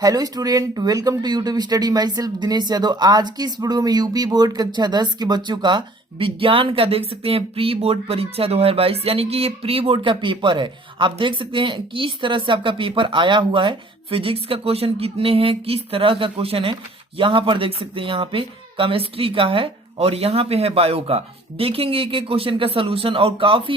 Hello student, welcome to YouTube study myself Dinesh Yadav. आज की इस वीडियो में यूपी बोर्ड कक्षा 10 के बच्चों का विज्ञान का देख सकते हैं प्री बोर्ड परीक्षा 2022, यानी कि ये प्री बोर्ड का पेपर है। आप देख सकते हैं किस तरह से आपका पेपर आया हुआ है। फिजिक्स का क्वेश्चन कितने हैं, किस तरह का क्वेश्चन है, यहाँ पर देख सकते हैं। यहाँ पे केमिस्ट्री का है और यहाँ पे है बायो का। देखेंगे एक एक क्वेश्चन का सोल्यूशन, और काफी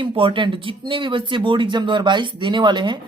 इंपॉर्टेंट जितने भी बच्चे बोर्ड एग्जाम 2022 देने वाले हैं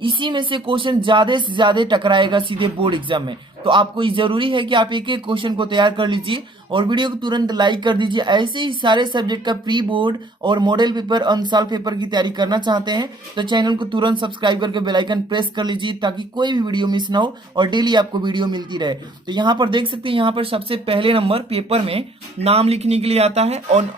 इसी में से क्वेश्चन ज्यादा से ज्यादा टकराएगा सीधे बोर्ड एग्जाम में। तो आपको ये जरूरी है कि आप एक एक क्वेश्चन को तैयार कर लीजिए और वीडियो को तुरंत लाइक कर दीजिए। ऐसे ही सारे सब्जेक्ट का प्री बोर्ड और मॉडल पेपर, अंशाल पेपर की तैयारी करना चाहते हैं तो चैनल को तुरंत सब्सक्राइब करके बेल आइकन प्रेस कर लीजिए ताकि कोई भी वीडियो मिस ना हो और डेली आपको वीडियो मिलती रहे। तो यहाँ पर देख सकते हैं, यहाँ पर सबसे पहले नंबर पेपर में नाम लिखने के लिए आता है और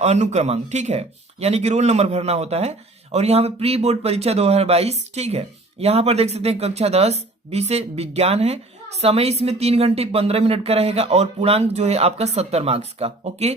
अनुक्रमांक, ठीक है, यानी कि रोल नंबर भरना होता है। और यहाँ पे प्री बोर्ड परीक्षा 2022, ठीक है। यहाँ पर देख सकते हैं कक्षा 10 विषय विज्ञान है। समय इसमें 3 घंटे 15 मिनट का रहेगा और पूर्णांक जो है आपका 70 मार्क्स का। ओके,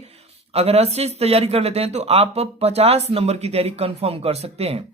अगर अच्छे से तैयारी कर लेते हैं तो आप 50 नंबर की तैयारी कंफर्म कर सकते हैं।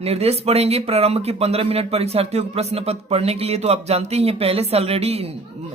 निर्देश पढ़ेंगे प्रारंभ के 15 मिनट परीक्षार्थियों को प्रश्न पत्र पढ़ने के लिए, तो आप जानते ही हैं, पहले से ऑलरेडी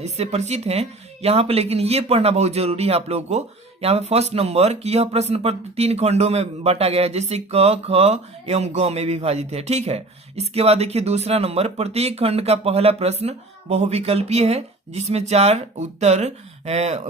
इससे परिचित हैं यहाँ पे, लेकिन ये पढ़ना बहुत जरूरी है आप लोगों को। यहाँ पे फर्स्ट नंबर कि यह प्रश्न पत्र 3 खंडों में बांटा गया है, जैसे क, ख एवं ग में विभाजित है, ठीक है। इसके बाद देखिए दूसरा नंबर, प्रत्येक खंड का पहला प्रश्न बहुविकल्पीय है जिसमें 4 उत्तर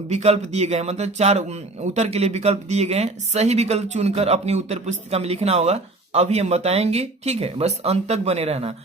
विकल्प दिए गए, मतलब 4 उत्तर के लिए विकल्प दिए गए हैं। सही विकल्प चुनकर अपनी उत्तर पुस्तिका में लिखना होगा, अभी हम बताएंगे, ठीक है, बस अंत तक बने रहना।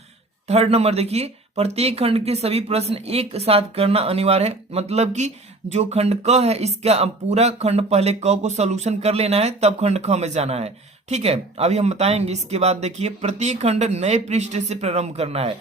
थर्ड नंबर देखिए, प्रत्येक खंड के सभी प्रश्न एक साथ करना अनिवार्य है, मतलब कि जो खंड क है इसका पूरा खंड पहले क को सोल्यूशन कर लेना है, तब खंड ख में जाना है, ठीक है, अभी हम बताएंगे। इसके बाद देखिए प्रत्येक खंड नए पृष्ठ से प्रारंभ करना है।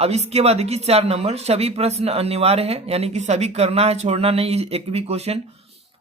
अब इसके बाद देखिए 4 नंबर, सभी प्रश्न अनिवार्य है, यानी कि सभी करना है, छोड़ना नहीं एक भी क्वेश्चन।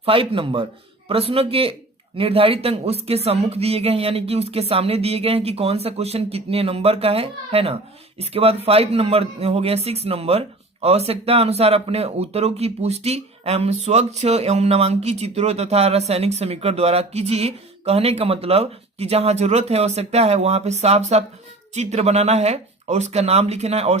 5 नंबर, प्रश्नों के निर्धारित अंक उसके सम्मुख दिए गए हैं, यानी कि उसके सामने दिए गए हैं कि कौन सा क्वेश्चन कितने नंबर का है ना। इसके बाद 5 नंबर हो गया। 6 नंबर, आवश्यकता अनुसार अपने उत्तरों की पुष्टि एवं स्वच्छ एवं नामांकी चित्रों तथा रासायनिक समीकरण द्वारा कीजिए। कहने का मतलब कि जहां जरूरत है, आवश्यकता है, वहां पे साफ साफ चित्र बनाना है और उसका नाम लिखना है और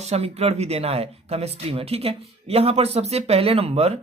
समीकरण भी देना है केमिस्ट्री में, ठीक है। यहाँ पर सबसे पहले नंबर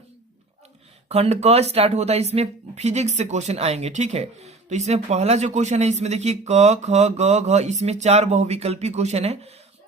खंड क स्टार्ट होता है, इसमें फिजिक्स से क्वेश्चन आएंगे, ठीक है। तो इसमें पहला जो क्वेश्चन है, इसमें देखिए क ख ग घ, इसमें 4 बहुविकल्पी क्वेश्चन है।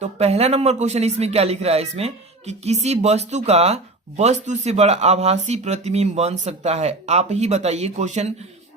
तो पहला नंबर क्वेश्चन इसमें क्या लिख रहा है, इसमें कि किसी वस्तु का वस्तु से बड़ा आभासी प्रतिबिंब बन सकता है। आप ही बताइए, क्वेश्चन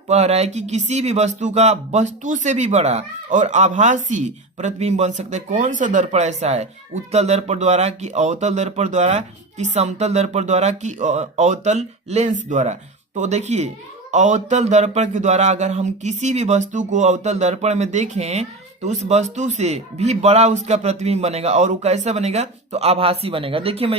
पढ़ रहा है कि किसी भी वस्तु का वस्तु से भी बड़ा और आभासी प्रतिबिंब बन सकता है। कौन सा दर्पण ऐसा है, उत्तल दर्पण द्वारा कि अवतल दर्पण द्वारा कि समतल दर्पण द्वारा कि अवतल लेंस द्वारा। तो देखिए अवतल दर्पण के द्वारा अगर हम किसी भी वस्तु को अवतल दर्पण में देखें तो उस वस्तु से भी बड़ा उसका प्रतिबिंब बनेगा, और वो कैसा बनेगा, तो आभासी बनेगा। देखिए मैं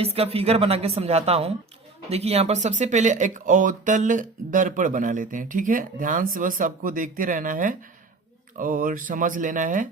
इसका फिगर बना के समझाता हूँ। देखिए यहाँ पर सबसे पहले एक अवतल दर्पण बना लेते हैं, ठीक है। ध्यान से बस आपको देखते रहना है और समझ लेना है,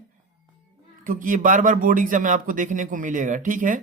क्योंकि ये बार बार बोर्ड एग्जाम में आपको देखने को मिलेगा, ठीक है।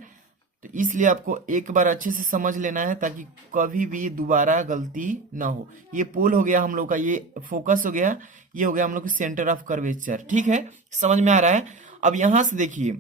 तो इसलिए आपको एक बार अच्छे से समझ लेना है ताकि कभी भी दोबारा गलती ना हो। ये पोल हो गया हम लोग का, ये फोकस हो गया, ये हो गया हम लोग का सेंटर ऑफ कर्वेचर, ठीक है, समझ में आ रहा है। अब यहाँ से देखिए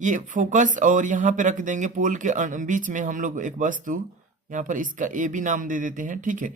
ये फोकस और यहाँ पे रख देंगे पोल के बीच में हम लोग एक वस्तु, यहाँ पर इसका ए बी नाम दे देते हैं, ठीक है।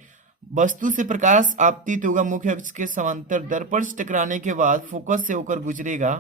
वस्तु से प्रकाश आपतित होगा, मुख्य अक्ष के समांतर दर्पण से टकराने के बाद फोकस से होकर गुजरेगा,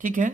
ठीक है।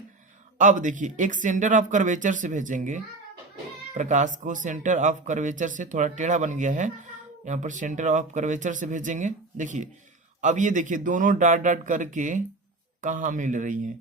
अब देखिए एक सेंटर ऑफ कर्वेचर से भेजेंगे प्रकाश को, सेंटर ऑफ कर्वेचर से थोड़ा टेढ़ा बन गया है, यहाँ पर सेंटर ऑफ कर्वेचर से भेजेंगे। देखिए अब ये देखिए दोनों डॉट डॉट करके कहाँ मिल रही हैं,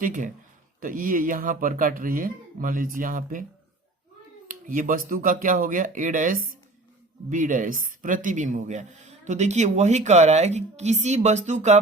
ठीक है। तो ये यहाँ पर काट रही है, मान लीजिए यहाँ पे ये वस्तु का क्या हो गया, ए डैश बी डैश प्रतिबिंब हो गया। तो देखिए वही कह रहा है कि किसी वस्तु का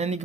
यानी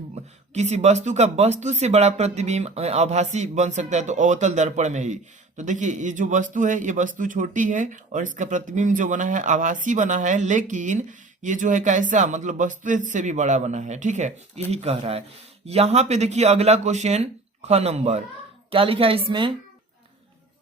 किसी वस्तु का वस्तु से बड़ा प्रतिबिंब आभासी बन सकता है, तो अवतल दर्पण में ही। तो देखिए ये जो वस्तु है, ये वस्तु छोटी है और इसका प्रतिबिंब जो बना है आभासी बना है, लेकिन ये जो है कैसा, मतलब वस्तु से भी बड़ा बना है, ठीक है, यही कह रहा है। यहाँ पे देखिए अगला क्वेश्चन ख नंबर क्या लिखा है इसमें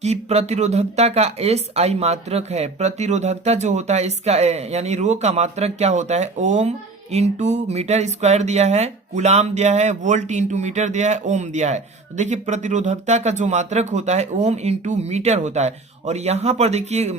कि प्रतिरोधकता का एस आई मात्रक है। प्रतिरोधकता जो होता है इसका यानी रो का मात्रक क्या होता है, ओम इंटू मीटर स्क्वायर दिया है, कूलाम दिया है, वोल्ट इंटू मीटर दिया है, ओम दिया है। तो देखिए प्रतिरोधकता का जो मात्रक होता है ओम इंटू मीटर होता है। और यहाँ पर देखिए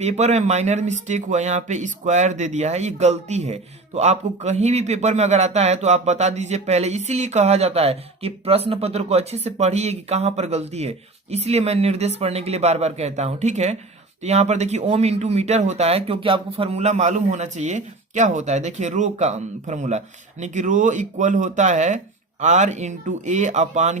पेपर में माइनर मिस्टेक हुआ, यहाँ पे स्क्वायर दे दिया है, ये गलती है। तो आपको कहीं भी पेपर में अगर आता है तो आप बता दीजिए पहले, इसीलिए कहा जाता है कि प्रश्न पत्र को अच्छे से पढ़िए कि कहाँ पर गलती है, इसलिए मैं निर्देश पढ़ने के लिए बार बार कहता हूँ, ठीक है। तो यहाँ पर देखिए ओम इंटू मीटर होता है, क्योंकि आपको फॉर्मूला मालूम होना चाहिए क्या होता है। देखिए रो का फॉर्मूला, यानी कि रो इक्वल होता है आर इंटू ए अपान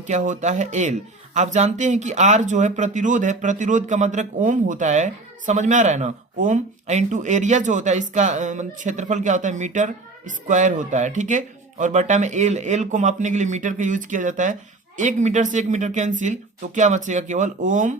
क्या होता है एल। आप जानते हैं कि आर जो है प्रतिरोध है, प्रतिरोध का मतलब ओम होता है, समझ में आ रहा है ना। ओम इंटू एरिया जो होता है इसका क्षेत्रफल क्या होता है मीटर स्क्वायर होता है, ठीक है। और बटा में एल, एल को मापने के लिए मीटर का यूज किया जाता है। 1 मीटर से 1 मीटर कैंसिल, तो क्या बचेगा केवल ओम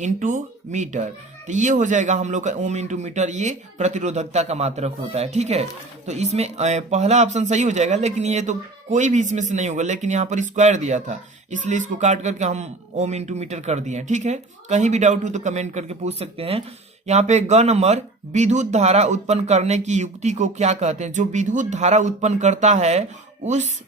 इंटू मीटर। तो ये हो जाएगा हम लोग का ओम इंटू मीटर, ये प्रतिरोधकता का मात्रक होता है, ठीक है। तो इसमें पहला ऑप्शन सही हो जाएगा, लेकिन ये तो कोई भी इसमें से नहीं होगा, लेकिन यहाँ पर स्क्वायर दिया था इसलिए इसको काट करके हम ओम इंटू मीटर कर दिए, ठीक है। कहीं भी डाउट हो तो कमेंट करके पूछ सकते हैं। यहाँ पे ग नंबर, विद्युत धारा उत्पन्न करने की युक्ति को क्या कहते हैं। जो विद्युत धारा उत्पन्न करता है उस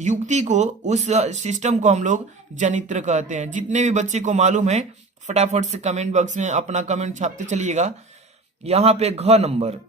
युक्ति को, उस सिस्टम को हम लोग जनित्र कहते हैं। जितने भी बच्चे को मालूम है फटाफट से कमेंट बॉक्स में अपना कमेंट छापते चलिएगा। यहाँ पे घ नंबर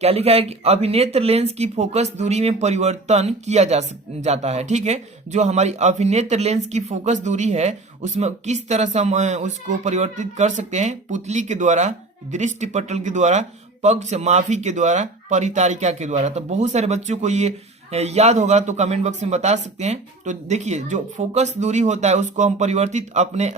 क्या लिखा है कि अभिनेत्र लेंस की फोकस दूरी में परिवर्तन किया जाता है, ठीक है। जो हमारी अभिनेत्र लेंस की फोकस दूरी है उसमें किस तरह से हम उसको परिवर्तित कर सकते हैं, पुतली के द्वारा, दृष्टि पटल के द्वारा, पक्ष माफी के द्वारा, परितारिका के द्वारा। तो बहुत सारे बच्चों को ये याद होगा तो कमेंट बॉक्स में बता सकते हैं। तो देखिए जो फोकस दूरी होता है उसको हम परिवर्तित अपने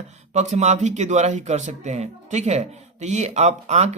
पक्ष माफी के द्वारा ही कर सकते हैं, ठीक है। तो ये आप आंख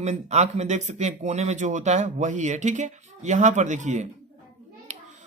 में देख सकते हैं, कोने में जो होता है वही है, ठीक है। यहाँ पर देखिए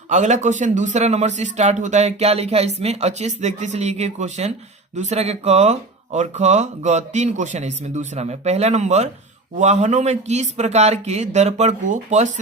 अगला क्वेश्चन दूसरा नंबर से स्टार्ट होता है। क्या लिखा है इसमें, अच्छे से देखते चलिए क्वेश्चन। दूसरा के क और ख ग 3 क्वेश्चन है इसमें। दूसरा में पहला नंबर, वाहनों में किस प्रकार के दर्पण को पश्च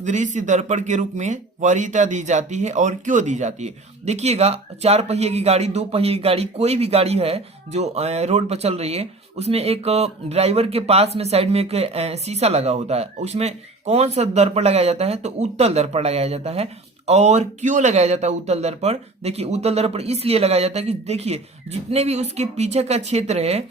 दृश्य दर्पण के रूप में वरीयता दी जाती है और क्यों दी जाती है। देखिएगा 4 पहिए की गाड़ी, 2 पहिए की गाड़ी, कोई भी गाड़ी है जो रोड पर चल रही है, उसमें एक ड्राइवर के पास में साइड में एक शीशा लगा होता है। उसमें कौन सा दर्पण लगाया जाता है, तो उत्तल दर्पण लगाया जाता है। और क्यों लगाया जाता है उत्तल दर्पण, देखिए उत्तल दर्पण इसलिए लगाया जाता है कि देखिए जितने भी उसके पीछे का क्षेत्र है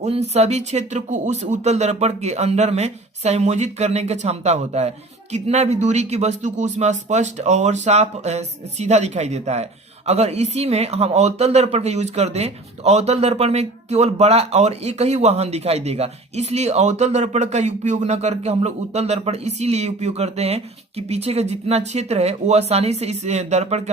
उन सभी क्षेत्र को उस उत्तल दर्पण के अंदर में संयोजित करने की क्षमता होता है। कितना भी दूरी की वस्तु को उसमें स्पष्ट और साफ सीधा दिखाई देता है। अगर इसी में हम अवतल दर्पण का यूज कर दें तो अवतल दर्पण में केवल बड़ा और एक ही वाहन दिखाई देगा। इसलिए अवतल दर्पण का उपयोग न करके हम लोग उत्तल दर्पण इसीलिए उपयोग करते हैं कि पीछे का जितना क्षेत्र है वो आसानी से इस दर्पण के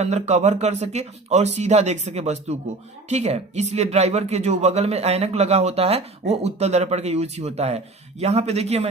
अंदर कवर कर सके और सीधा देख सके वस्तु को, ठीक है। इसलिए ड्राइवर के जो बगल में ऐनक लगा होता है वो उत्तल दर्पण का यूज ही होता है। यहाँ पे देखिए मैं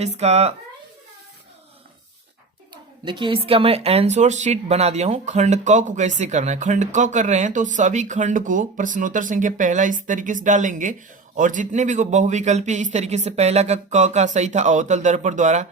आंसर शीट बना दिया हूं। खंड क को कैसे करना है, खंड क कर रहे हैं तो सभी खंड को प्रश्नोत्तर संख्या पहला इस तरीके से डालेंगे और जितने भी को बहुविकल्पी इस तरीके से पहला का क का सही था अवतल दर्पण द्वारा,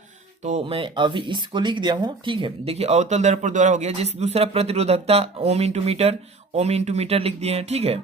तो मैं अभी इसको लिख दिया हूं, ठीक है। देखिए अवतल दर्पण द्वारा हो गया। जैसे दूसरा प्रतिरोधकता ओम इंटू मीटर लिख दिए हैं, ठीक है।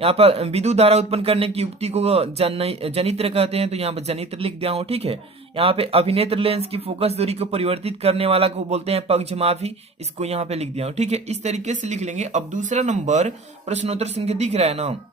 यहाँ पर विद्युत धारा उत्पन्न करने की युक्ति को जनित्र कहते हैं, तो यहाँ पर जनित्र लिख दिया हूँ, ठीक है। यहाँ पे अभिनेत्र लेंस की फोकस दूरी को परिवर्तित करने वाला को बोलते हैं पक्षमापी, इसको यहाँ पे लिख दिया हूँ, ठीक है। इस तरीके से लिख लेंगे। अब दूसरा नंबर प्रश्नोत्तर संख्या दिख रहा है ना,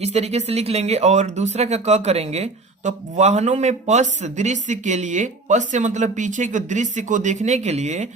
इस तरीके से लिख लेंगे और दूसरा का क करेंगे। तो वाहनों में पश्च दृश्य के लिए, पश्च से मतलब पीछे के दृश्य को देखने के लिए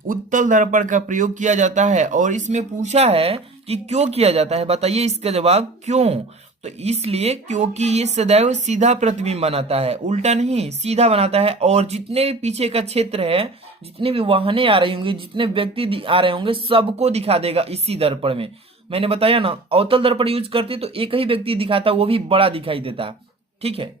उत्तल दर्पण का प्रयोग किया जाता है। और इसमें पूछा है कि क्यों किया जाता है, बताइए इसका जवाब क्यों। तो इसलिए क्योंकि ये सदैव सीधा प्रतिबिंब बनाता है, उल्टा नहीं सीधा बनाता है। और जितने भी पीछे का क्षेत्र है, जितने भी वाहने आ रही होंगे, जितने व्यक्ति आ रहे होंगे, सबको दिखा देगा इसी दर्पण में। मैंने बताया ना अवतल दर्पण यूज करते तो एक ही व्यक्ति दिखाता, वो भी बड़ा दिखाई देता, ठीक है।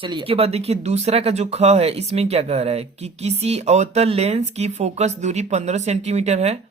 चलिए इसके बाद देखिए दूसरा का जो ख है इसमें क्या कह रहा है कि किसी अवतल लेंस की फोकस दूरी 15 सेंटीमीटर है।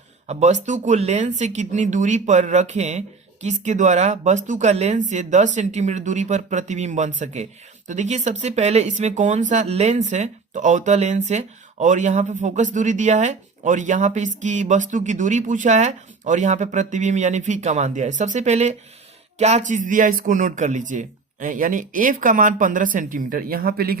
अब वस्तु को लेंस से कितनी दूरी पर रखें किसके द्वारा वस्तु का लेंस से 10 सेंटीमीटर दूरी पर प्रतिबिंब बन सके। तो देखिए सबसे पहले इसमें कौन सा लेंस है, तो अवतल लेंस है। और यहाँ पे फोकस दूरी दिया है और यहाँ पे इसकी वस्तु की दूरी पूछा है और यहाँ पे प्रतिबिंब यानी फी का मान दिया है। सबसे पहले क्या चीज दिया इसको नोट कर लीजिए, यानी एफ का मान 15 सेंटीमीटर। यहाँ पे लिख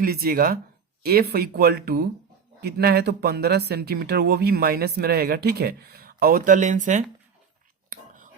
लीजिएगा एफ इक्वल टू कितना है, तो 15 सेंटीमीटर, वो भी माइनस में रहेगा, ठीक है। अवतल लेंस है।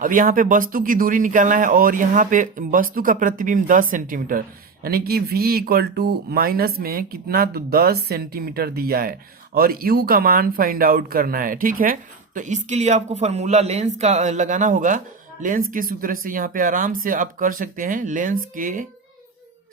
अब यहाँ पे वस्तु की दूरी निकालना है और यहाँ पे वस्तु का प्रतिबिंब 10 सेंटीमीटर, यानी कि v इक्वल टू माइनस में कितना, तो 10 सेंटीमीटर दिया है और u का मान फाइंड आउट करना है, ठीक है। तो इसके लिए आपको फॉर्मूला लेंस का लगाना होगा। लेंस के सूत्र से यहाँ पे आराम से आप कर सकते हैं, लेंस के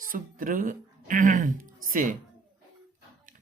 सूत्र से,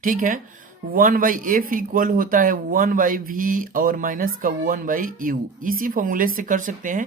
ठीक है। 1/f इक्वल होता है 1/v और माइनस का 1/u, इसी फॉर्मूले से कर सकते हैं।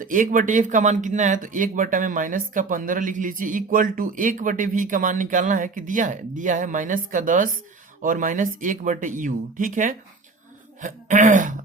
तो 1/f का मान कितना है, तो 1 में माइनस का 15 लिख लीजिए, इक्वल टू 1/v का मान निकालना है, कि दिया है माइनस का 10 और माइनस 1/u, ठीक है।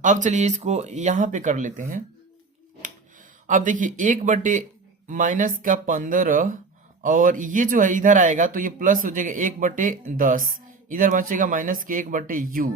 अब चलिए इसको यहाँ पे कर लेते हैं। अब देखिए 1/माइनस का 15 और ये जो है इधर आएगा तो ये प्लस हो जाएगा 1/10, इधर बचेगा माइनस के 1/u,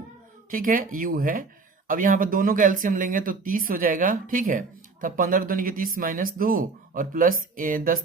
ठीक है, u है। अब यहाँ पर दोनों का एलसीएम लेंगे तो 30 हो जाएगा, ठीक है। तब 15 दूनी के 30 माइनस 2 और प्लस 10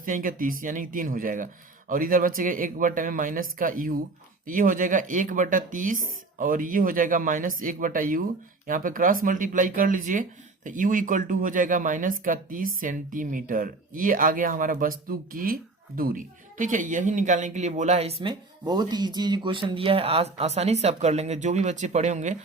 3 के 30 यानी 3 हो जाएगा। और इधर बचेगा 1 में माइनस का u, ये हो जाएगा 1/30 और ये हो जाएगा माइनस 1/u। यहाँ पे क्रॉस मल्टीप्लाई कर लीजिए तो u इक्वल टू हो जाएगा माइनस का 30 सेंटीमीटर। ये आ गया हमारा वस्तु की दूरी, ठीक है। यही निकालने के लिए बोला है, इसमें बहुत ही इजी क्वेश्चन दिया है, आसानी से आप कर लेंगे जो भी बच्चे पढ़े होंगे।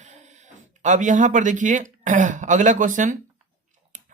अब यहाँ पर देखिए अगला क्वेश्चन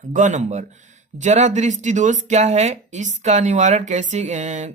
ग नंबर, जरा दृष्टि दोष क्या है, इसका निवारण कैसे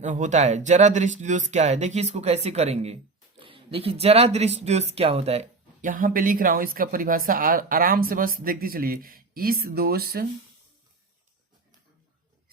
होता है। जरा दृष्टि दोष क्या है, देखिए इसको कैसे करेंगे। देखिए जरा दृष्टि दोष क्या होता है, यहाँ पे लिख रहा हूं इसका परिभाषा, आराम से बस देखते चलिए। इस दोष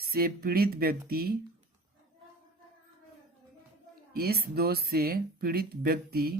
से पीड़ित व्यक्ति, इस दोष से पीड़ित व्यक्ति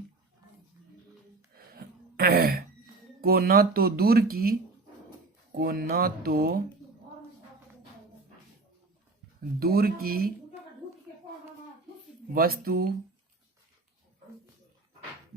को न तो दूर की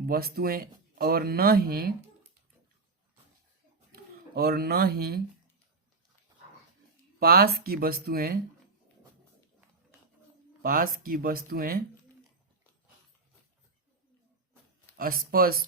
वस्तुएं और न ही पास की वस्तुएं स्पष्ट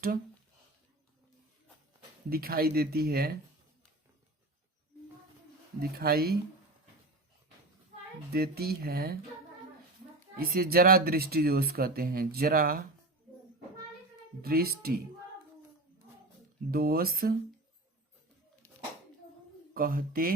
दिखाई देती है, इसे जरा दृष्टि दोष कहते हैं। जरा दृष्टि दोष कहते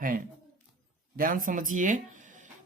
हैं। ध्यान समझिए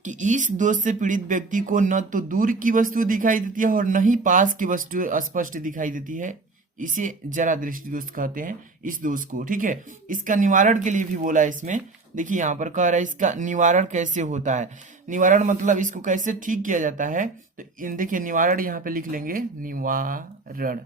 कि इस दोष से पीड़ित व्यक्ति को न तो दूर की वस्तु दिखाई देती है और न ही पास की वस्तु स्पष्ट दिखाई देती है, इसे जरा दृष्टि दोष कहते हैं, इस दोष को, ठीक है। इसका निवारण के लिए भी बोला है इसमें। देखिए यहाँ पर कह रहा है इसका निवारण कैसे होता है। निवारण मतलब इसको कैसे ठीक किया जाता है, तो देखिए निवारण यहाँ पे लिख लेंगे, निवारण।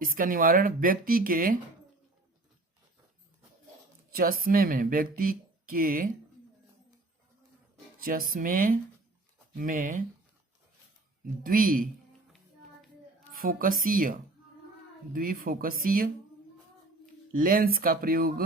इसका निवारण व्यक्ति के चश्मे में द्विफोकसीय लेंस का प्रयोग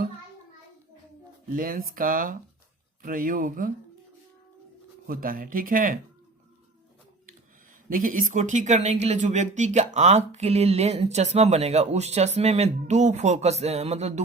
होता है, ठीक है। देखिए इसको ठीक करने के लिए जो व्यक्ति का आंख के लिए चश्मा बनेगा, उस चश्मे में दो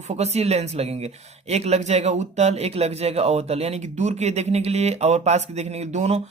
फोकसीय लेंस लगेंगे। एक लग जाएगा उत्तल, एक लग जाएगा अवतल, यानी कि दूर के देखने के लिए और पास के देखने के लिए दोनों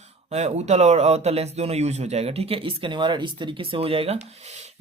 उत्तल और अवतल लेंस दोनों यूज हो जाएगा, ठीक है। इसका निवारण इस तरीके से हो जाएगा।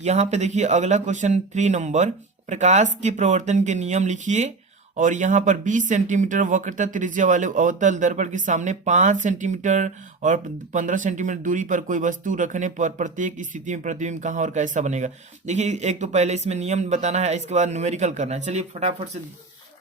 यहाँ पे देखिए अगला क्वेश्चन 3 नंबर, प्रकाश के प्रवर्तन के नियम लिखिए और यहाँ पर 20 सेंटीमीटर वक्रता त्रिज्या वाले अवतल दर्पण के सामने 5 सेंटीमीटर और 15 सेंटीमीटर दूरी पर कोई वस्तु रखने पर प्रत्येक स्थिति में प्रतिबिंब कहाँ और कैसा बनेगा। देखिए एक तो पहले इसमें नियम बताना है, इसके बाद न्यूमेरिकल करना है। चलिए फटाफट से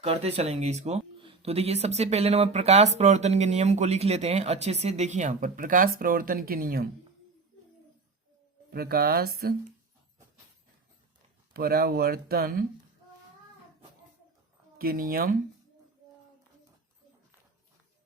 करते चलेंगे इसको। तो देखिए सबसे पहले नंबर प्रकाश प्रवर्तन के नियम को लिख लेते हैं अच्छे से। देखिए यहाँ पर प्रकाश प्रवर्तन के नियम, प्रकाश परावर्तन के नियम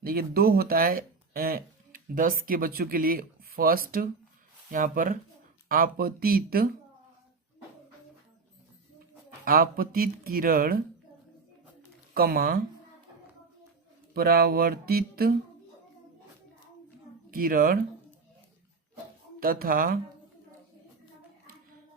देखिए 2 होता है 10 के बच्चों के लिए। फर्स्ट यहाँ पर आपतित किरण कमा परावर्तित किरण तथा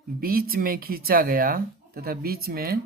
बीच में खींचा गया तथा बीच में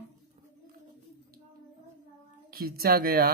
खींचा गया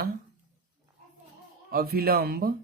अभिलंब,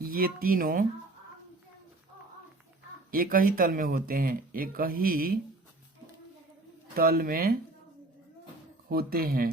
ये तीनों एक ही तल में होते हैं, एक ही तल में होते हैं।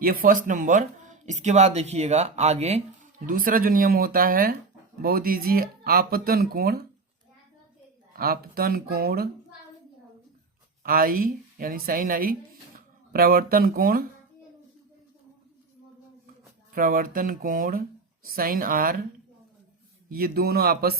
ये फर्स्ट नंबर। इसके बाद देखिएगा आगे दूसरा जो नियम होता है बहुत इजी है, आपतन कोण। आपतन कोण आई यानी साइन आई, प्रवर्तन कोण साइन आर, ये दोनों आपस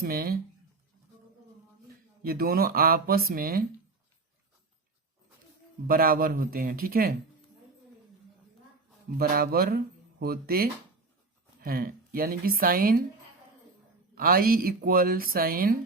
में बराबर होते हैं। ठीक है, बराबर होते हैं, यानी कि sine i equal sine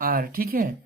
r. ठीक है,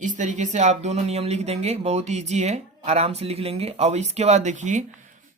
इस तरीके से आप दोनों नियम लिख देंगे, बहुत इजी है, आराम से लिख लेंगे। अब इसके बाद देखिए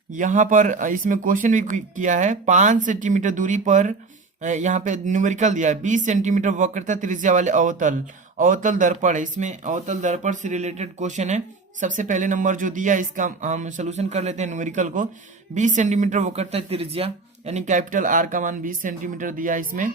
यहाँ पर इसमें क्वेश्चन भी किया है, 5 सेंटीमीटर दूरी पर यहाँ पे न्यूमेरिकल दिया है, 20 सेंटीमीटर वक्रता त्रिज्या वाले अवतल दर्पण है। इसमें अवतल दर्पण से रिलेटेड क्वेश्चन है। सबसे पहले नंबर जो दिया है इसका हम सोल्यूशन कर लेते हैं न्यूमेरिकल को। 20 सेंटीमीटर वक्रता त्रिज्या यानी कैपिटल आर का मान 20 सेंटीमीटर दिया है इसमें।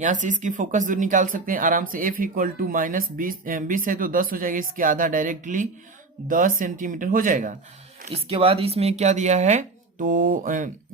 यहाँ से इसकी फोकस दूरी निकाल सकते हैं आराम से, एफ इक्वल टू माइनस 20 है तो 10 हो जाएगा, इसके आधा डायरेक्टली 10 सेंटीमीटर हो जाएगा। इसके बाद इसमें क्या दिया है तो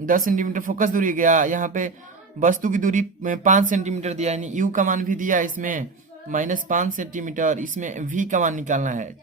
10 सेंटीमीटर फोकस दूरी गया, यहाँ पे वस्तु की दूरी 5 सेंटीमीटर दिया, यानी यू का मान भी दिया है इसमें -5 सेंटीमीटर। इसमें वी का मान निकालना है।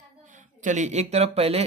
चलिए एक तरफ पहले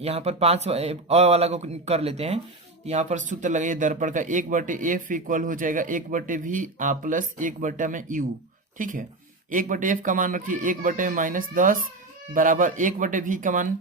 यहाँ पर 5 वाला को कर लेते हैं। यहाँ पर सूत्र लगाइए दर्पण का, 1/f इक्वल हो जाएगा 1/v प्लस 1/u। ठीक है, 1/f का मान रखिए, 1/10 बराबर 1/v का मान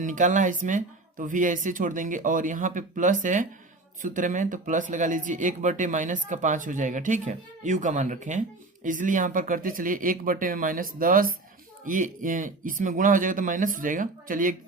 निकालना है इसमें, तो v ऐसे छोड़ देंगे और यहाँ पे प्लस है सूत्र में तो प्लस लगा लीजिए, 1/-5 हो जाएगा। ठीक है, u का मान रखें, इसलिए यहाँ पर करते चलिए 1/-10, ये इसमें गुणा हो जाएगा तो माइनस हो जाएगा। चलिए एक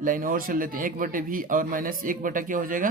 लाइन और चल लेते हैं, 1/v और -1 क्या हो जाएगा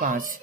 5,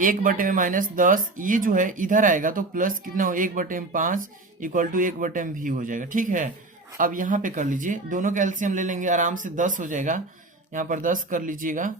1/-10 ये जो है इधर आएगा तो प्लस कितना हो 1/5 इक्वल टू 1/v हो जाएगा। ठीक है, अब यहाँ पे कर लीजिए, दोनों का एलसीएम ले लेंगे आराम से, 10 हो जाएगा। यहाँ पर 10 कर लीजिएगा,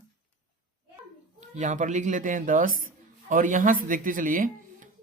यहाँ पर लिख लेते हैं 10 और यहाँ से देखते चलिए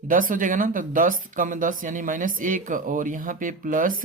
10 हो जाएगा ना, तो 10 कम 10 यानी -1 और यहाँ पे प्लस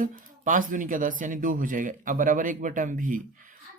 5 दूनी का 10 यानी 2 हो जाएगा। अब बराबर 1/v,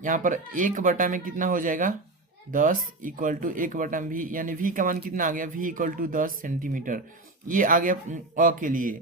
यहाँ पर 1 में कितना हो जाएगा 10 इक्वल टू 1/v, यानी v का मान कितना आ गया, v इक्वल टू 10 सेंटीमीटर। ये आ गया अ के लिए,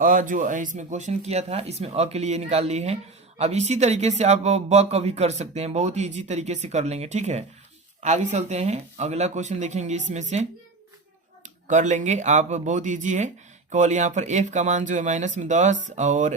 अ जो इसमें क्वेश्चन किया था इसमें अ के लिए निकाल लिए हैं। अब इसी तरीके से आप ब का भी कर सकते हैं, बहुत ही इजी तरीके से कर लेंगे। ठीक है, आगे चलते हैं, अगला क्वेश्चन देखेंगे, इसमें से कर लेंगे आप, बहुत इजी है। केवल यहाँ पर f का मान जो है -10 और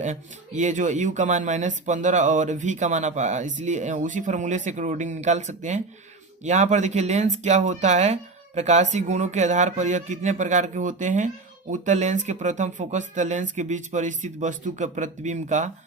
ये जो u का मान -15 और v का मान आप इसलिए उसी फॉर्मूले से कोडिंग निकाल सकते हैं। यहाँ पर देखिए लेंस क्या होता है, प्रकाशीय गुणों के आधार पर यह कितने प्रकार के होते हैं। उत्तल लेंस के प्रथम फोकस तथा लेंस के बीच पर स्थित वस्तु का प्रतिबिंब का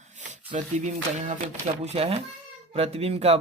यहाँ पे क्या पूछा है, प्रतिबिंब का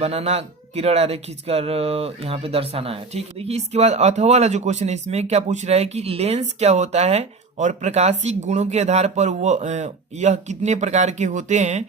बनाना किरण आरेख खींचकर यहाँ पे दर्शाना है। ठीक है, देखिए इसके बाद अथवा वाला जो क्वेश्चन है इसमें क्या पूछ रहा है कि लेंस क्या होता है और प्रकाशीय गुणों के आधार पर वो यह कितने प्रकार के होते हैं।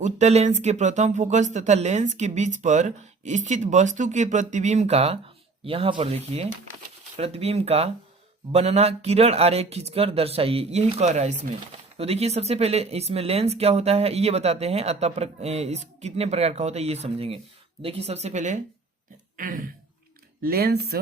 उत्तल लेंस के प्रथम फोकस तथा लेंस के बीच पर स्थित वस्तु के प्रतिबिंब का, यहाँ पर देखिए प्रतिबिंब का बनना किरण आरेख खींचकर दर्शाइए, यही कह रहा है इसमें। तो देखिए सबसे पहले इसमें लेंस क्या होता है ये बताते हैं, अतः इस कितने प्रकार का होता है ये समझेंगे। देखिए सबसे पहले लेंस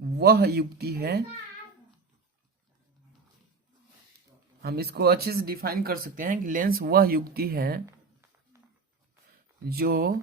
वह युक्ति है, हम इसको अच्छे से डिफाइन कर सकते हैं कि लेंस वह युक्ति है जो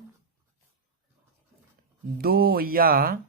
दो या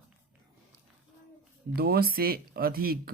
दो से अधिक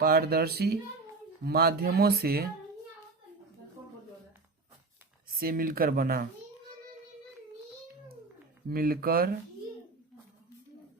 पारदर्शी माध्यमों से मिलकर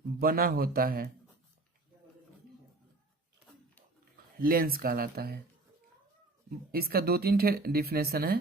बना होता है, लेंस कहलाता है। इसका 2-3 डेफिनेशन है।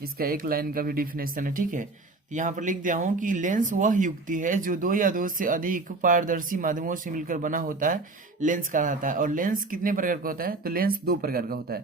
इसका एक लाइन का भी डिफिनेशन है, ठीक है। तो यहाँ पर लिख दिया हूँ कि लेंस वह युक्ति है जो दो या दो से अधिक पारदर्शी माध्यमों से मिलकर बना होता है, लेंस कहलाता है। और लेंस कितने प्रकार का होता है? तो लेंस दो प्रकार का होता है।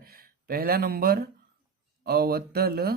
पहला नंबर अवतल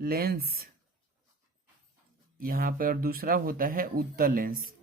लेंस यहाँ पर, और दूसरा होता है उत्तल लेंस,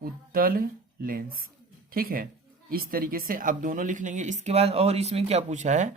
उत्तल लेंस, ठीक है। इस तरीके से आप दोनों लिख लेंगे। इसके बाद और इसमें क्या पूछा है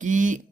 कि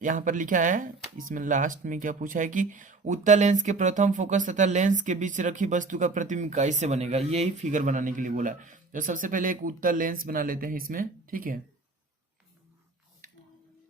यहाँ पर लिखा है, इसमें लास्ट में क्या पूछा है कि उत्तल लेंस के प्रथम फोकस तथा लेंस के बीच रखी वस्तु का प्रतिबिंब कैसे बनेगा, यही फिगर बनाने के लिए बोला। तो सबसे पहले एक उत्तल लेंस बना लेते हैं इसमें, ठीक है।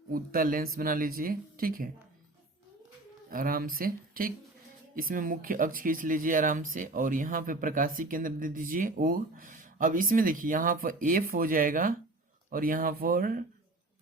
उत्तल लेंस बना लीजिए, ठीक है, आराम से, ठीक। इसमें मुख्य अक्ष खींच लीजिए आराम से, और यहाँ पे प्रकाशीय केंद्र दे दीजिए O। अब इसमें देखिए यहाँ पर F हो जाएगा और यहाँ पर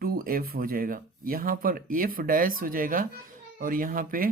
2F हो जाएगा, यहाँ पर F डैश हो जाएगा और यहाँ पे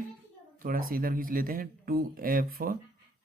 थोड़ा सा इधर खींच लेते हैं 2F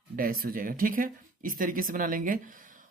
डैश हो जाएगा, ठीक है। इस तरीके से बना लेंगे।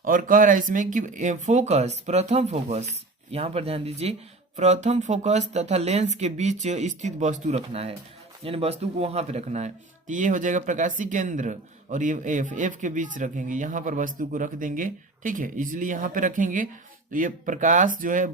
और कह रहा है इसमें कि फोकस, प्रथम फोकस, यहाँ पर ध्यान दीजिए, प्रथम फोकस तथा लेंस के बीच स्थित वस्तु रखना है, यानी वस्तु को वहां पे रखना है। तो ये हो जाएगा प्रकाशीय केंद्र, और ये एफ के बीच रखेंगे, यहाँ पर वस्तु को रख देंगे, ठीक है। इसलिए यहाँ पे रखेंगे तो ये प्रकाश जो है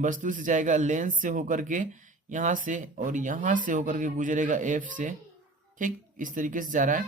वस्तु से जाएगा लेंस से होकर के यहाँ से, और यहाँ से होकर के गुजरेगा एफ से, ठीक। इस तरीके से जा रहा है,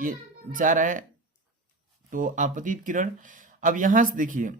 ये जा रहा है। तो आपतित किरण अब यहाँ से देखिए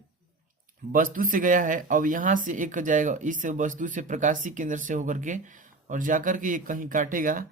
वस्तु से गया है, अब यहाँ से एक जाएगा इस वस्तु से प्रकाशीय केंद्र से होकर के, और जाकर के ये कहीं काटेगा।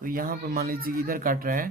तो यहाँ पर मान लीजिए इधर काट रहा है,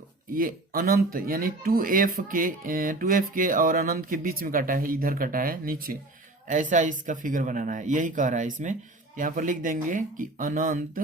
तो ये अनंत यानी 2F के और अनंत के बीच में काटा है, इधर काटा है नीचे, ऐसा इसका फिगर बनाना है, यही कह रहा है इसमें। यहाँ पर लिख देंगे कि अनंत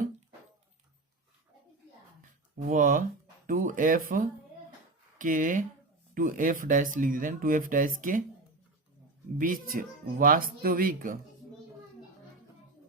व 2F डैश लिख देते हैं, 2F डैश के बीच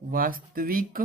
वास्तविक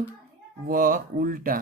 व उल्टा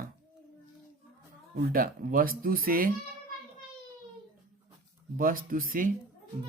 वस्तु से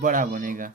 बड़ा बनेगा।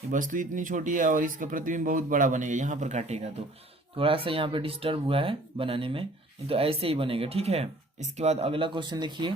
ये वस्तु इतनी छोटी है और इसका प्रतिबिंब बहुत बड़ा बनेगा, यहाँ पर काटेगा तो थोड़ा सा यहाँ पे डिस्टर्ब हुआ है बनाने में, नहीं तो ऐसे ही बनेगा, ठीक है। इसके बाद अगला क्वेश्चन देखिए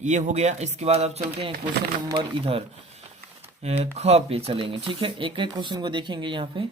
ये हो गया। इसके बाद अब चलते हैं क्वेश्चन नंबर इधर ख पे चलेंगे, ठीक है। एक एक क्वेश्चन को देखेंगे। यहाँ पे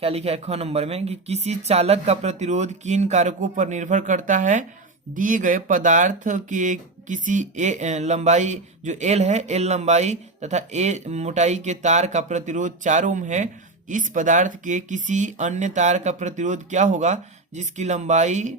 क्या लिखा है ख नंबर में कि किसी चालक का प्रतिरोध किन कारकों पर निर्भर करता है? दिए गए पदार्थ के किसी लंबाई जो L है, L लंबाई तथा A मोटाई के तार का प्रतिरोध 4 ओम है। इस पदार्थ के किसी अन्य तार का प्रतिरोध क्या होगा जिसकी लंबाई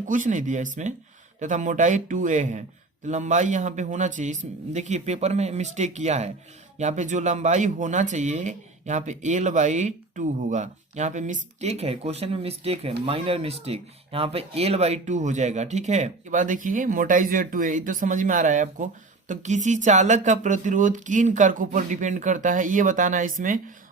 कुछ नहीं दिया इसमें तथा मोटाई 2A है। तो लंबाई यहाँ पे होना चाहिए, इस देखिए पेपर में मिस्टेक किया है, यहाँ पे जो लंबाई होना चाहिए यहाँ पे L/2 होगा, यहाँ पे मिस्टेक है, क्वेश्चन में मिस्टेक है, माइनर मिस्टेक, यहाँ पे L/2 हो जाएगा, ठीक है। इसके बाद देखिए मोटाई जो है 2 है, ये तो समझ में आ रहा है आपको। तो किसी चालक का प्रतिरोध किन कारकों पर डिपेंड करता है ये बताना है इसमें,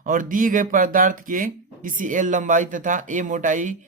और दिए गए पदार्थ के किसी L लंबाई तथा A मोटाई।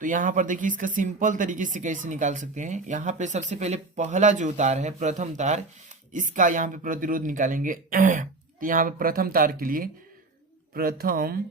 तो यहाँ पर देखिए इसका सिंपल तरीके से कैसे निकाल सकते हैं। यहाँ पे सबसे पहले पहला जो तार है, प्रथम तार, इसका यहाँ पे प्रतिरोध निकालेंगे तो यहाँ पे प्रथम तार के लिए प्रथम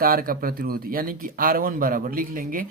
तार का प्रतिरोध यानी कि R1 बराबर लिख लेंगे।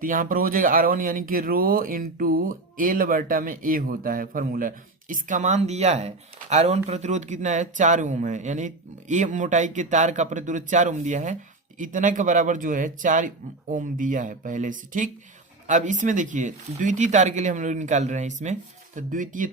तो यहाँ पर हो जाएगा R1 यानी कि रो इंटू L/A होता है फॉर्मूला, इसका मान दिया है। R1 प्रतिरोध कितना है? 4 ओम है, यानी A मोटाई के तार का प्रतिरोध 4 ओम दिया है, इतना के बराबर जो है 4 ओम दिया है पहले से, ठीक। अब इसमें देखिए द्वितीय तार के लिए हम लोग निकाल रहे हैं इसमें, तो द्वितीय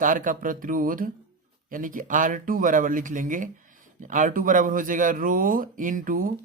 तार का प्रतिरोध यानी कि R2 बराबर लिख लेंगे। R2 बराबर हो जाएगा रो इंटू,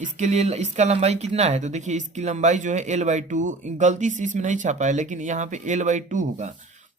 इसके लिए इसका लंबाई कितना है? तो देखिए इसकी लंबाई जो है L/2, गलती से इसमें नहीं छापा है लेकिन यहाँ पे L/2 होगा,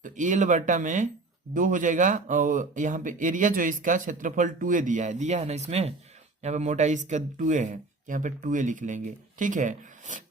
तो L/2 हो जाएगा। और यहाँ पे एरिया जो है इसका क्षेत्रफल 2A दिया है ना इसमें, यहाँ पे मोटाई इसका 2A है, यहाँ पे 2A लिख लेंगे, ठीक है।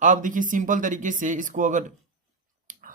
अब देखिए सिंपल तरीके से इसको अगर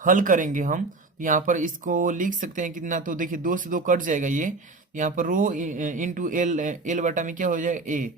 हल करेंगे हम, तो यहाँ पर इसको लिख सकते हैं कितना, तो देखिए 2 से 2 कट जाएगा ये, यहाँ पर रो इंटू L में क्या हो जाएगा A,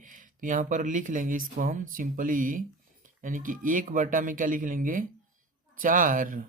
तो यहाँ पर लिख लेंगे इसको हम सिंपली, यानी कि 1 में क्या लिख लेंगे 4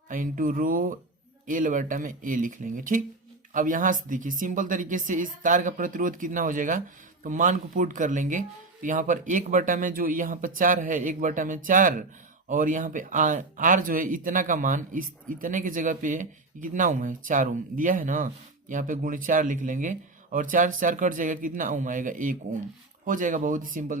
इंटू रो L/A लिख लेंगे, ठीक। अब यहाँ से देखिए सिंपल तरीके से इस तार का प्रतिरोध कितना हो जाएगा, तो मान को पुट कर लेंगे। तो यहाँ पर 1 बटा में जो यहाँ पर 4 है, 1 बटा में 4, और यहाँ पे आर जो है इतना का मान, इस इतने की जगह पे कितना ओम है, 4 ओम दिया है ना, यहाँ पे गुणे 4 लिख लेंगे, और 4 से 4 कट जाएगा, कितना ओम आएगा, 1 ओम हो जाएगा। बहुत ही सिंपल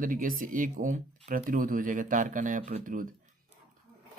तरीके से 1 ओम प्रतिरोध हो जाएगा, तार का नया प्रतिरोध,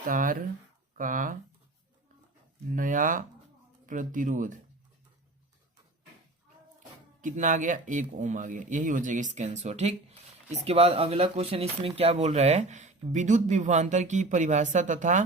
तार का नया प्रतिरोध कितना आ गया, 1 ओम आ गया। यही हो जाएगा इसका आंसर। ठीक, इसके बाद अगला क्वेश्चन इसमें क्या बोल रहा है, विद्युत विभवांतर की परिभाषा तथा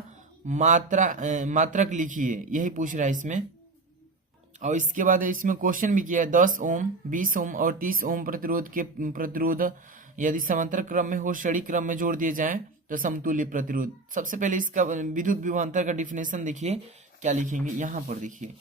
मात्रक लिखिए, यही पूछ रहा है इसमें। और इसके बाद इसमें क्वेश्चन भी किया है, 10 ओम, 20 ओम और 30 ओम प्रतिरोध यदि समांतर क्रम में हो, श्रेणी क्रम में जोड़ दिए जाएं तो समतुल्य प्रतिरोध। सबसे पहले इसका विद्युत विभवांतर का डिफिनेशन देखिए, क्या लिखेंगे यहाँ पर देखिए।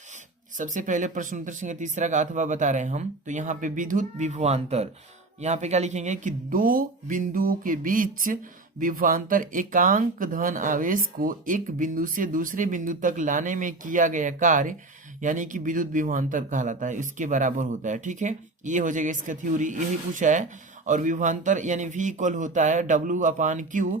सबसे पहले प्रश्नोत्तर संख्या तीसरा का अथवा बता रहे हैं हम, तो यहाँ पे विद्युत विभवांतर, यहाँ पे क्या लिखेंगे कि दो बिंदुओं के बीच विभवांतर एकांक धन आवेश को एक बिंदु से दूसरे बिंदु तक लाने में किया गया कार्य यानी कि विद्युत विभवांतर कहलाता है, इसके बराबर होता है। ठीक है, ये हो जाएगा इसका थ्योरी, यही पूछा है। और विभवांतर यानी V इक्वल होता है W/Q,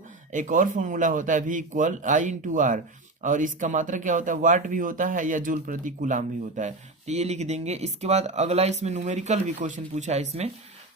एक और फॉर्मूला होता है V इक्वल I/R, और इसका मात्रा क्या होता है, वाट भी होता है या जूल प्रति कूलाम भी होता है, तो ये लिख देंगे। इसके बाद अगला इसमें न्यूमेरिकल भी क्वेश्चन पूछा है इसमें,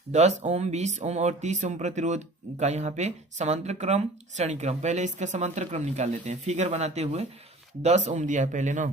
10 ओम, 20 ओम और 30 ओम प्रतिरोध का यहाँ पे समांतर क्रम, श्रेणी क्रम। पहले इसका समांतर क्रम निकाल लेते हैं फिगर बनाते हुए। 10 ओम दिया है पहले ना,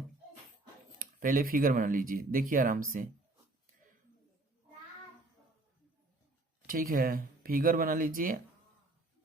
पहले फिगर बना लीजिए, देखिए आराम से। ठीक है, फिगर बना लीजिए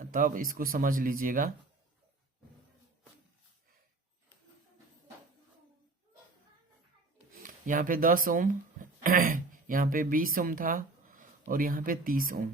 तब इसको समझ लीजिएगा। यहाँ पे 10 ओम यहाँ पे 20 ओम था, और यहाँ पे 30 ओम,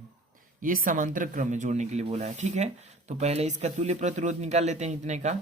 ये समांतर क्रम में जोड़ने के लिए बोला है। ठीक है, तो पहले इसका तुल्य प्रतिरोध निकाल लेते हैं इतने का।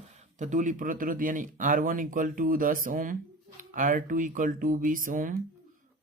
तो तुल्य प्रतिरोध यानी R1 equal to 10 ohm, R2 equal to 20 ohm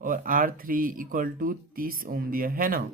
और R3 इक्वल टू 30 ओम दिया है ना।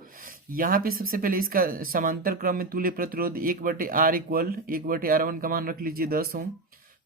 यहाँ पे सबसे पहले इसका समांतर क्रम में तुल्य प्रतिरोध 1/R इक्वल 1/R1 का मान रख लीजिए 10 ओम,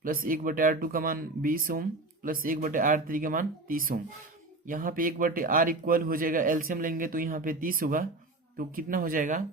प्लस 1/R2 का मान 20 ओम, प्लस 1/R3 का मान 30 ओम। यहाँ पे 1/R इक्वल हो जाएगा, एलसीएम लेंगे तो यहाँ पे 30 होगा, तो कितना हो जाएगा,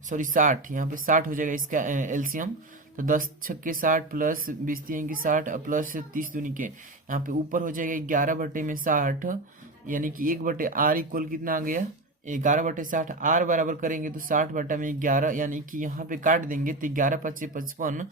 सॉरी 60, यहाँ पे 60 हो जाएगा इसका एलसीएम। तो 10 छक्के 60 प्लस 20 तीन की 60 प्लस 30 दूनी के, यहाँ पे ऊपर हो जाएगा 11/60, यानी कि 1/R इक्वल कितना आ गया, 11/60। R बराबर करेंगे तो 60/11, यानी कि यहाँ पे काट देंगे तो 11×5 = 55,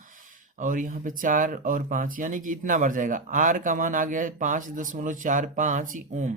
और यहाँ पे 4 और 5, यानी कि इतना बढ़ जाएगा। R का मान आ गया 5.45 ओम।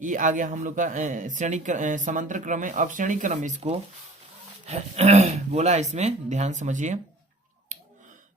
ये आ गया हम लोग का श्रेणी समांतर क्रम में। अब श्रेणी क्रम इसको बोला है इसमें, ध्यान समझिए,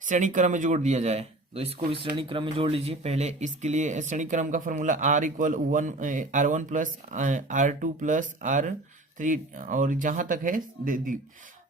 श्रेणी क्रम में जोड़ दिया जाए तो इसको भी श्रेणी क्रम में जोड़ लीजिए। पहले इसके लिए श्रेणी क्रम का formula R equal R1 plus R2 plus R3, और जहां तक है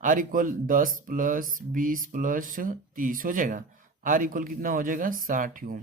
R इक्वल 10 प्लस 20 प्लस 30 हो जाएगा। R इक्वल कितना हो जाएगा, 60 ओम।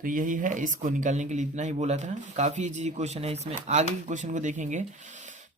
तो यही है, इसको निकालने के लिए इतना ही बोला था। काफी इजी क्वेश्चन है। इसमें आगे के क्वेश्चन को देखेंगे।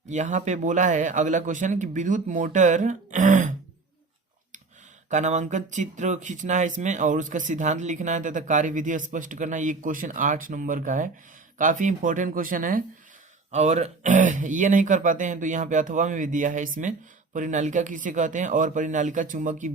यहाँ पे बोला है अगला क्वेश्चन कि विद्युत मोटर का नामांकन चित्र खींचना है इसमें, और उसका सिद्धांत लिखना है तथा कार्यविधि स्पष्ट करना है। ये क्वेश्चन 8 नंबर का है, काफी इंपॉर्टेंट क्वेश्चन है। और ये नहीं कर पाते हैं तो यहाँ पे अथवा में भी दिया है इसमें, परिनालिका किसे कहते हैं और परिनालिका चुंबक की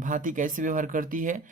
भांति कैसे व्यवहार करती है,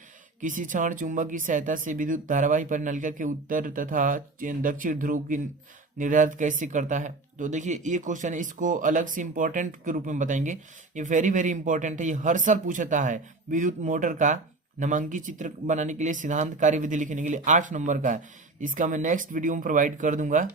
किसी क्षण चुंबक की सहायता से विद्युत धारावाही परिनालिका के उत्तर तथा दक्षिण ध्रुव की निर्धारित कैसे करता है। तो देखिए ये क्वेश्चन है, इसको अलग से इंपॉर्टेंट के रूप में बताएंगे। ये वेरी वेरी इंपॉर्टेंट है, ये हर साल पूछता है। विद्युत मोटर का नामांकित चित्र बनाने के लिए सिद्धांत कार्यविधि लिखने के लिए 8 नंबर का है। इसका मैं नेक्स्ट वीडियो में प्रोवाइड कर दूंगा।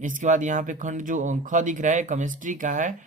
इसके बाद यहाँ पे खंड जो ख दिख रहा है केमिस्ट्री का है,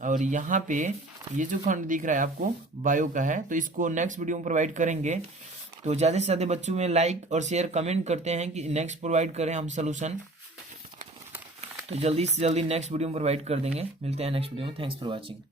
और यहाँ पे ये जो खंड दिख रहा है आपको बायो का है, तो इसको नेक्स्ट वीडियो में प्रोवाइड करेंगे। तो ज़्यादा से ज़्यादा बच्चों में लाइक और शेयर कमेंट करते हैं कि नेक्स्ट प्रोवाइड करें हम सोल्यूशन, तो जल्दी से जल्दी नेक्स्ट वीडियो में प्रोवाइड कर देंगे। मिलते हैं नेक्स्ट वीडियो में। Thanks for watching.